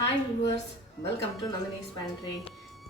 Hi viewers, welcome to Nandini's pantry.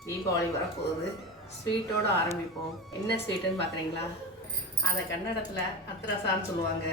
Deepavali வரப்போகுது. ஸ்வீட்டோடு ஆரம்பிப்போம். என்ன ஸ்வீட்டுன்னு பார்க்குறீங்களா? அதை கன்னடத்தில் அத்ரசான்னு சொல்லுவாங்க,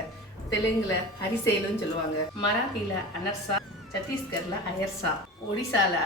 தெலுங்கில் ஹரிசேலுன்னு சொல்லுவாங்க, மராத்தியில் அனர்சா, சத்தீஸ்கரில் அயர்சா, ஒடிசாவில்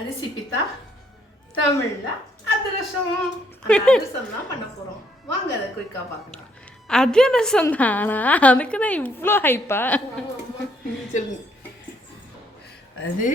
அரிசி பித்தா, தமிழில் அதிரசம். அதிரசம் தான் பண்ண போகிறோம். வாங்க அதை குயிக்காக பார்க்கலாம். அதிரசம் தானா? அதுக்கு தான் இவ்வளோ ஹைப்பா? சொல்லுங்க. அது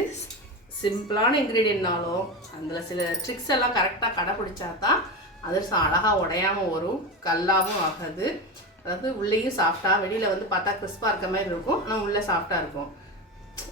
சிம்பிளான இன்க்ரீடியன்ட்னாலும் அதில் சில ட்ரிக்ஸ் எல்லாம் கரெக்டாக கடைப்பிடிச்சா தான் அதிரசம் அழகாக உடையாமல் வரும், கல்லாகவும் ஆகாது. அதாவது உள்ளேயும் சாஃப்டாக, வெளியில் வந்து பார்த்தா கிறிஸ்பாக இருக்க மாதிரி இருக்கும், ஆனால் உள்ளே சாஃப்டாக இருக்கும்.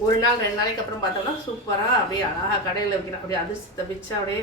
ஒரு நாள் 2 நாளைக்கு அப்புறம் பார்த்தோம்னா சூப்பராக அப்படியே அழகாக கடையில் வைக்கிறேன். அப்படியே அதிர்ஷ்டத்தை பிச்சு அப்படியே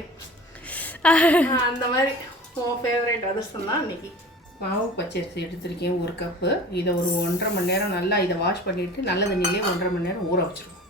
அந்த மாதிரி உன் ஃபேவரேட் அதிர்ஷ்டம் தான் இன்றைக்கி. மாவு பச்சரிசி எடுத்திருக்கேன் 1 கப்பு. இதை ஒரு 1.5 மணி நேரம் நல்லா இதை வாஷ் பண்ணிவிட்டு நல்ல தண்ணியிலே 1.5 மணி நேரம் ஊற வச்சுருவோம்.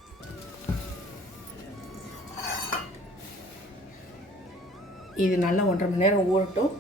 இது நல்லா 1.5 மணி நேரம் ஊறட்டும்.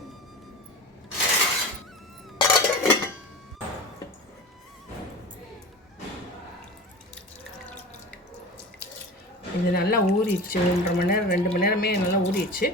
இது நல்லா ஊறிடுச்சு. 1.5 மணி நேரம் 2 மணி நேரமே நல்லா ஊறிடுச்சு.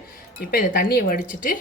இப்போ இதை தண்ணியை வடிச்சிட்டு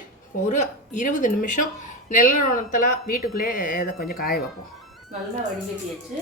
ஒரு 20 நிமிஷம் நிலநடுத்தலாம் வீட்டுக்குள்ளே இதை கொஞ்சம் காய வைப்போம். நல்லா வடிகட்டியாச்சு.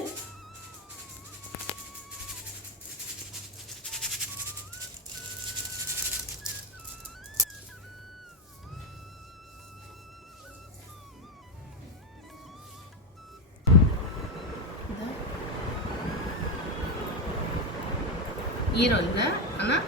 ஈரம் இல்லை, ஆனால்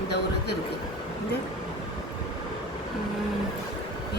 இந்த ஒரு இது இருக்குது.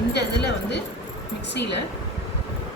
இந்த இதில் வந்து மிக்சியில்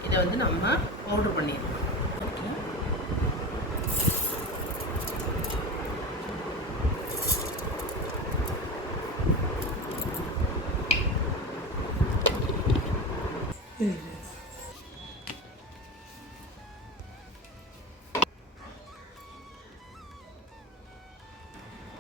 இதை வந்து நம்ம பவுடர் பண்ணிடலாம்.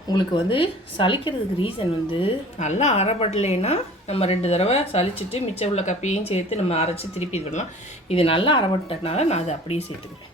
உங்களுக்கு வந்து சலிக்கிறதுக்கு ரீசன் வந்து நல்லா அரைப்படலைன்னா நம்ம 2 தடவை சலிச்சுட்டு மிச்சம் உள்ள கப்பியையும் சேர்த்து நம்ம அரைச்சி திருப்பி இது பண்ணலாம். இது நல்லா அரைப்பட்டதுனால நான் அதை அப்படியே சேர்த்துக்குவேன்.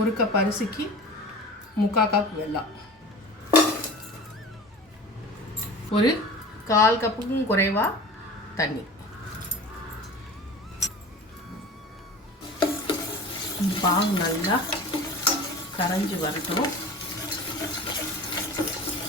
1 கப் அரிசிக்கு 3/4 கப் வெல்லம், ஒரு 1/4 கப்புக்கும் குறைவாக தண்ணி. பாகு நல்லா கரைஞ்சி வரட்டும்.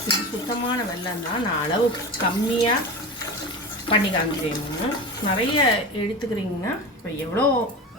இது சுத்தமான வெல்லம் தான். நான் அளவு கம்மியாக பண்ணி காமிக்கிறேன். நிறைய எடுத்துக்கிறீங்கன்னா இப்போ எவ்வளோ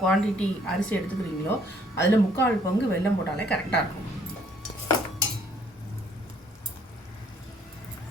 குவான்டிட்டி அரிசி எடுத்துக்கிறீங்களோ அதில் 3/4 பங்கு வெல்லம் போட்டாலே கரெக்டாக இருக்கும்.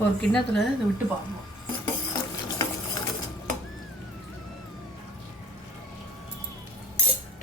ஒரு கிண்ணத்தில் இதை விட்டு பார்க்கணும்.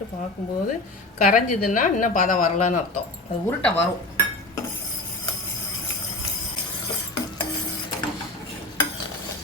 பார்க்கும்போது கரைஞ்சிதுன்னா இன்னும் பதம் வரலன்னு அர்த்தம். அது உருட்டை வரும்.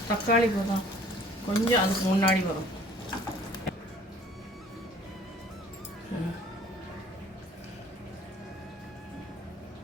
தக்காளி பதம் கொஞ்சம் அதுக்கு முன்னாடி வரும்.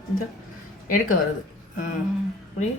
இந்த எடுக்க வருது. இப்படி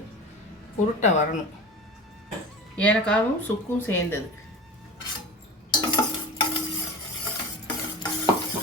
உருட்டை வரணும். ஏலக்காயும் சுக்கும் சேர்ந்தது.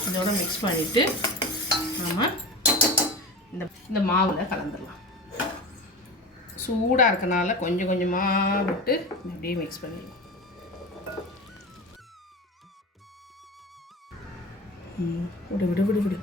இதோட மிக்ஸ் பண்ணிவிட்டு நம்ம இந்த மாவில் கலந்துடலாம். சூடாக இருக்கனால கொஞ்சம் கொஞ்சமாக விட்டு அப்படியே மிக்ஸ் பண்ணிடலாம். விடு விடு விடு விடு.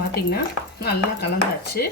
பார்த்திங்கன்னா நல்லா கலந்தாச்சு.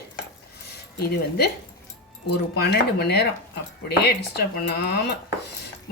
இது வந்து ஒரு 12 மணி நேரம் அப்படியே டிஸ்டர்ப் பண்ணாமல்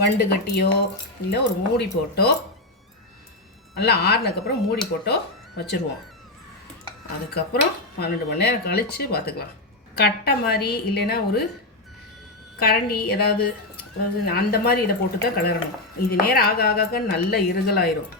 வண்டு கட்டியோ இல்லை ஒரு மூடி போட்டோ நல்லா ஆறுனதுக்கப்புறம் மூடி போட்டோ வச்சுருவோம். அதுக்கப்புறம் 12 மணி நேரம் கழித்து பார்த்துக்கலாம். கட்டை மாதிரி இல்லைன்னா ஒரு கரண்டி அதாவது அந்த மாதிரி இதை போட்டு தான் கலரணும். இது நேரம் ஆக ஆக நல்ல இருகலாயிரும்.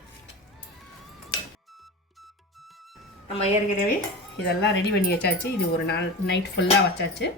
நம்ம ஏற்கனவே இதெல்லாம் ரெடி பண்ணி வச்சாச்சு. இது ஒரு நைட் ஃபுல்லாக வச்சாச்சு.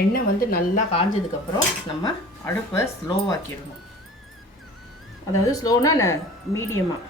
எண்ணெய் வந்து நல்லா காஞ்சதுக்கப்புறம் நம்ம அடுப்பை ஸ்லோவாக்கிடணும். அதாவது ஸ்லோனா மீடியமாக.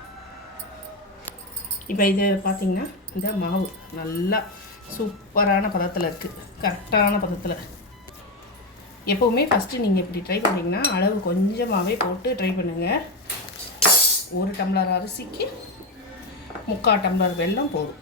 இப்போ இது பார்த்திங்கன்னா இந்த மாவு நல்லா சூப்பரான பதத்தில் இருக்குது, கரெக்டான பதத்தில். எப்போவுமே ஃபஸ்ட்டு நீங்கள் இப்படி ட்ரை பண்ணிங்கன்னா அளவு கொஞ்சமாகவே போட்டு ட்ரை பண்ணுங்கள். 1 டம்ளர் அரிசிக்கு 3/4 டம்ளர் வெல்லம் போதும்.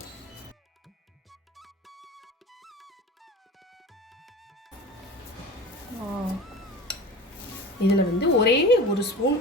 இதில் வந்து ஒரே 1 ஸ்பூன்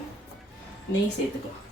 நெய் சேர்த்துக்கலாம்.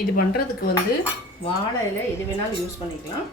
இது பண்ணுறதுக்கு வந்து வாழை இலை எது வேணாலும் யூஸ் பண்ணிக்கலாம்.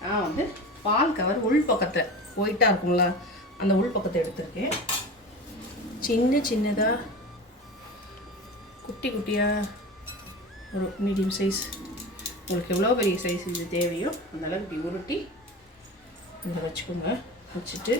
நான் வந்து பால் கவர் உள் பக்கத்தை ஒயிட்டாக இருக்குங்களா, அந்த உள் பக்கத்தை எடுத்துருக்கேன். சின்னதாக குட்டி குட்டியாக ஒரு மீடியம் சைஸ், உங்களுக்கு எவ்வளோ பெரிய சைஸ் இது தேவையோ அந்த அளவுக்கு இப்படி உருட்டி இதை வச்சுக்கோங்க. வச்சுட்டு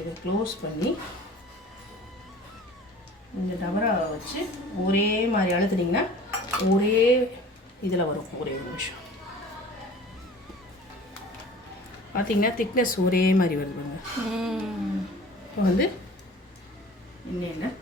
இதை க்ளோஸ் பண்ணி இந்த டவராவை வச்சு ஒரே மாதிரி அழுத்துனீங்கன்னா ஒரே இதில் வரும். ஒரே நிமிஷம் பார்த்தீங்கன்னா திக்னஸ் ஒரே மாதிரி வருதுங்க. இப்போ வந்து என்ன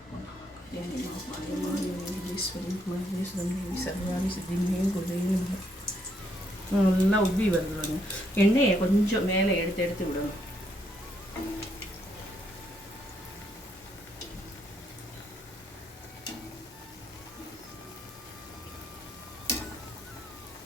நல்லா உப்பி வருதுங்க. எண்ணெயை கொஞ்சம் மேலே எடுத்து விடணும்.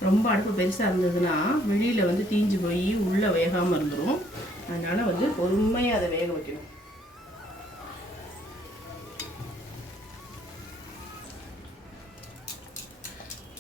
ரொம்ப அடுப்பு பெருசாக இருந்ததுன்னா வெளியில் வந்து தீஞ்சு போய் உள்ளே வேகாமல் இருந்துடும். அதனால் வந்து பொறுமையாக அதை வேக வைக்கணும்.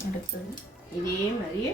அடுத்தது இதே மாதிரியே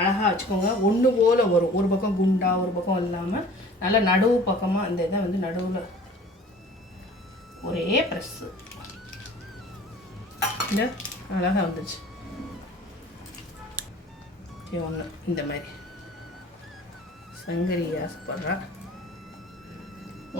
அழகாக வச்சுக்கோங்க. ஒன்று போல் வரும். ஒரு பக்கம் குண்டா ஒரு பக்கம் இல்லாமல் நல்லா நடுவு பக்கமாக இந்த இதை வந்து நடுவில் ஒரே ப்ரெஸ்ஸு. இந்த அழகாக வந்துடுச்சு. ஒன்று இந்த மாதிரி சங்கரி ஆசைப்படுறா.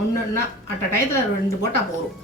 ஒன்றுன்னா அட்ட டயத்தில் 2 போட்டால் போகும்.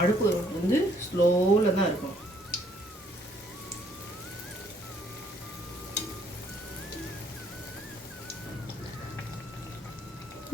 அடுப்பு வந்து ஸ்லோவில் தான் இருக்கும்.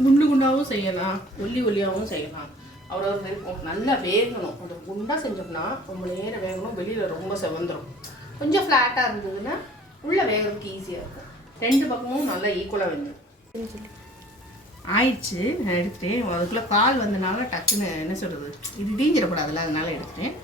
குண்டு குண்டாகவும் செய்யலாம், ஒல்லியாகவும் செய்யலாம். அவ்வளோ இருக்கும். நல்லா வேகணும். அது குண்டாக செஞ்சோம்னா ரொம்ப நேரம் வேகணும். வெளியில் ரொம்ப செவந்துடும். கொஞ்சம் ஃப்ளாட்டாக இருந்ததுன்னா உள்ளே வேகிறதுக்கு ஈஸியாக இருக்கும். 2 பக்கமும் நல்லா ஈக்குவலாக வெந்துடும். ஆயிடுச்சு. நான் எடுத்துட்டேன். அதுக்குள்ளே கால் வந்தனால டக்குன்னு என்ன சொல்கிறது, இது தீஞ்சிடக்கூடாதுல்ல, அதனால எடுத்துட்டேன்.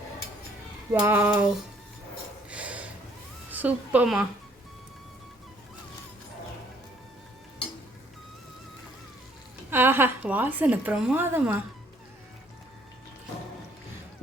வாவ், சூப்பர்மா. ஆஹா, வாசனை பிரமாதமா.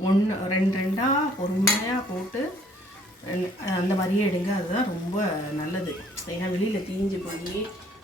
1 2 பொறுமையாக போட்டு அந்த மாதிரியே எடுங்க. அதுதான் ரொம்ப நல்லது. ஏன்னா வெளியில் தீஞ்சு போய்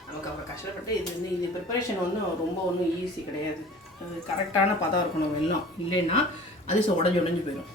நமக்கு அப்புறம் கஷ்டப்பட்டு இது ப்ரிப்பரேஷன் ஒன்றும் ஈஸி கிடையாது. அது கரெக்டான பதம் இருக்கணும். வெல்லம் இல்லைன்னா அது உடஞ்சு போயிடும்.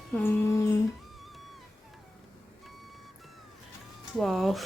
வாவ்.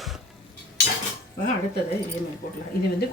அடுத்தது இதே மாதிரி போடலாம். இது வந்து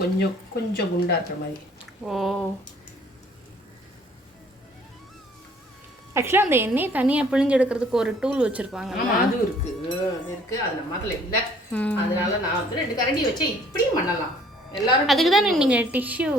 கொஞ்சம் குண்டாக இருக்கிற மாதிரி. ஓ, ஆக்சுவலாக அந்த எண்ணெய் தனியாக பிழிஞ்சு எடுக்கிறதுக்கு ஒரு டூல் வச்சுருப்பாங்க. ஆமாம், அதுவும் இருக்குது. அது நம்ம அதில் இல்லை. அதனால நான் வந்து 2 கரண்டி வச்சு இப்படியும் பண்ணலாம். எல்லாரும் அதுக்கு தானே நீங்கள் டிஷ்யூ.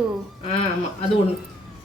ஆமாம், அது ஒன்று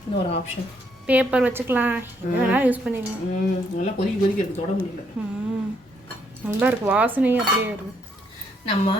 இன்னொரு ஆப்ஷன். பேப்பர் வச்சுக்கலாம், எது வேணாலும் யூஸ் பண்ணிக்கலாம். நல்லா கொதிக்கிறதுக்கு தொட முடியல. நல்லா இருக்குது. வாசனையும் அப்படியே இருக்குது. நம்ம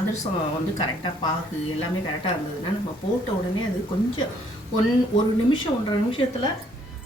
அதிரசம் வந்து கரெக்டாக பாகு எல்லாமே கரெக்டாக இருந்ததுன்னா நம்ம போட்ட உடனே அது கொஞ்சம் 1 நிமிஷம் 1.5 நிமிஷத்தில்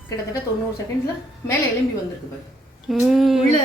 கிட்டத்தட்ட 90 செகண்ட்ஸில் மேலே எலும்பி வந்திருக்கு பாரு. உள்ள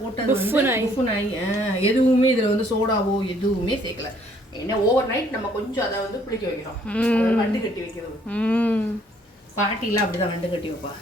போட்டது புஃபுனாய். எதுவுமே இதில் வந்து சோடாவோ எதுவுமே சேர்க்கல. ஏன்னா ஓவர் நைட் நம்ம கொஞ்சம் அதை வந்து புளிக்க வைக்கிறோம். வண்டு கட்டி வைக்கிறது. பாட்டிலாம் அப்படிதான் வண்டு கட்டி வைப்பா.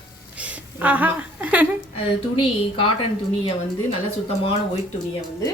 அது துணி, காட்டன் துணியை வந்து நல்ல சுத்தமான ஒயிட் துணியை வந்து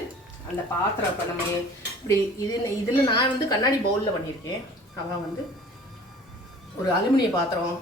அந்த பாத்திரம் இப்போ நம்ம இப்படி இதில் நான் வந்து கண்ணாடி பவுலில் பண்ணியிருக்கேன். அவன் வந்து ஒரு அலுமினிய பாத்திரம்,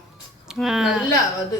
நல்லா வந்து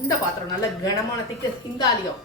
இந்த பாத்திரம் நல்ல கனமான திக்க இந்தாலியம்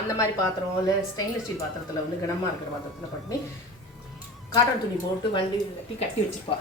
அந்த மாதிரி பாத்திரம் இல்லை ஸ்டெயின்லெஸ் ஸ்டீல் பாத்திரத்தில் வந்து கனமாக இருக்கிற பாத்திரத்தில் பண்ணி காட்டன் துணி போட்டு வண்டி கட்டி வச்சுப்பா.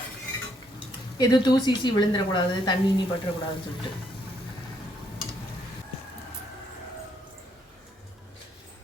எது தூசி விழுந்துடக்கூடாது, தண்ணி நீ பற்றக்கூடாதுன்னு சொல்லிட்டு.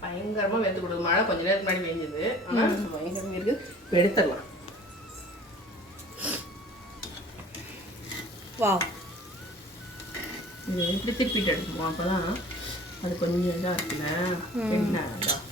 பயங்கரமாக வெந்து கொடுக்கும். மழை கொஞ்ச நேரத்துக்கு முன்னாடி பெஞ்சது, ஆனால் பயங்கரமாக இருக்குது. இப்போ எடுத்துடலாம். வா, இது எப்படி திருப்பிட்டு எடுக்கணும், அப்போ தான் அது கொஞ்சம் இதாக இருக்குல்ல. என்ன அதான்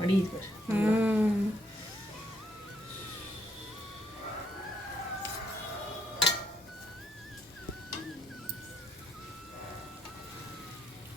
வடியுது பாரு.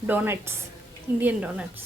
Doughnuts, Indian doughnuts.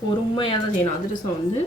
பொறுமையாக தான் செய்யணும். அதிரசம் வந்து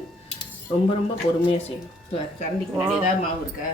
ரொம்ப ரொம்ப பொறுமையாக செய்யணும். கரண்டிக்கு முன்னாடி ஏதாவது மாவு இருக்கா?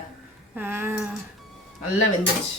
நல்லா வெந்துருச்சு.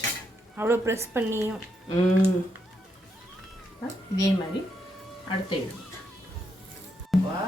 அவ்வளோ ப்ரெஸ் பண்ணியும் இதே மாதிரி அடுத்த இடம். வா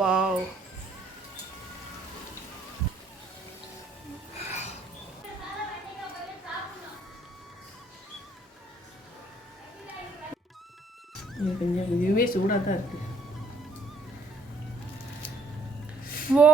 வாவ், இது கொஞ்சம் இதுவே சூடாக தான் இருக்குது. வா,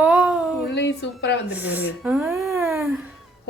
உள்ளேயும் சூப்பராக வந்துருக்கு.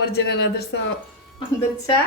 ஒரிஜினல் அதிரசம் வந்துருச்சா?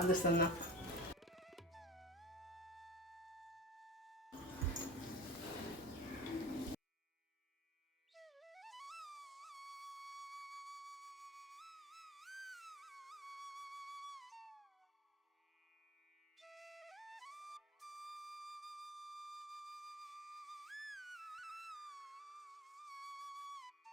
அதிரசம் தான்.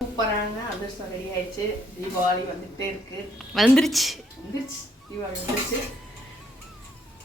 சூப்பரான அதிரசம் ரெடி ஆயிடுச்சு. தீபாவளி வந்துகிட்டே இருக்கு. வந்துருச்சு. தீபாவளி வந்துருச்சு.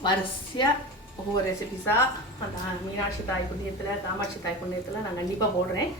வரிசையாக ஒவ்வொரு ரெசிபிஸாக அந்த மீனாட்சி தாய் புண்ணியத்தில், காமாட்சி தாய் புண்ணியத்தில் நான் கண்டிப்பாக போடுறேன்.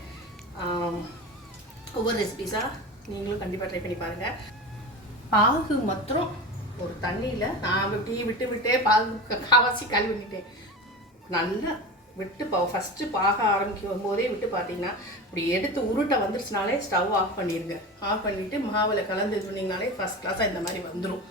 ஒவ்வொரு ரெசிபிஸாக நீங்களும் கண்டிப்பாக ட்ரை பண்ணி பாருங்கள். பாகு மாத்திரம் ஒரு தண்ணியில் நான் விட்டே பாகு காவாசி கழுவி விட்டுட்டேன். நல்லா விட்டு ஃபஸ்ட்டு பாக ஆரம்பிக்கும் போதே விட்டு பார்த்தீங்கன்னா இப்படி எடுத்து உருட்டை வந்துருச்சுனாலே ஸ்டவ் ஆஃப் பண்ணிடுங்க. ஆஃப் பண்ணிவிட்டு மாவில் கலந்து சொன்னீங்கனாலே ஃபஸ்ட் கிளாஸாக இந்த மாதிரி வந்துடும்.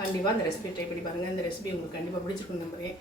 கண்டிப்பாக இந்த ரெசிபி ட்ரை பண்ணி பாருங்கள். இந்த ரெசிபி உங்களுக்கு கண்டிப்பாக பிடிச்சிருக்குன்னு நம்புறேன்.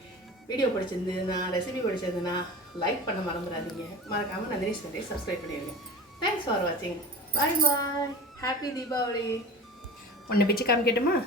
வீடியோ பிடிச்சிருந்ததுன்னா, ரெசிபி பிடிச்சிருந்ததுன்னா லைக் பண்ண மறந்துடாதீங்க. மறக்காமல் நான் தினேஷ் நிறைய சப்ஸ்கிரைப் பண்ணிடுங்க. தேங்க்ஸ் ஃபார் வாட்சிங். பாய் பாய். ஹாப்பி தீபாவளி. ஒன்று பிச்சு காமிக்கட்டுமா?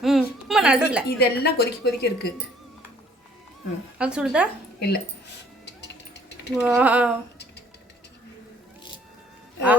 நடுவில் இதெல்லாம் கொதிக்க இருக்குது. அது சொல்லுதா? இல்லை.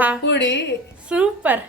அப்படி சூப்பர்,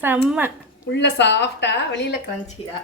செம்ம. உள்ள சாஃப்டா, வெளியில கிரன்ச்சியா.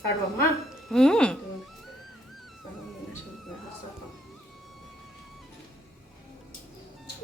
சாப்பிடுவோமா?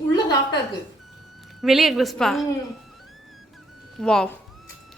உள்ள சாஃப்டா இருக்கு, வெளியே கிறிஸ்பா. வாவ்,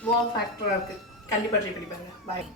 வாவ் ஃபேக்டரா இருக்கு. கண்டிப்பா ட்ரை பண்ணி பாருங்க. பாய்.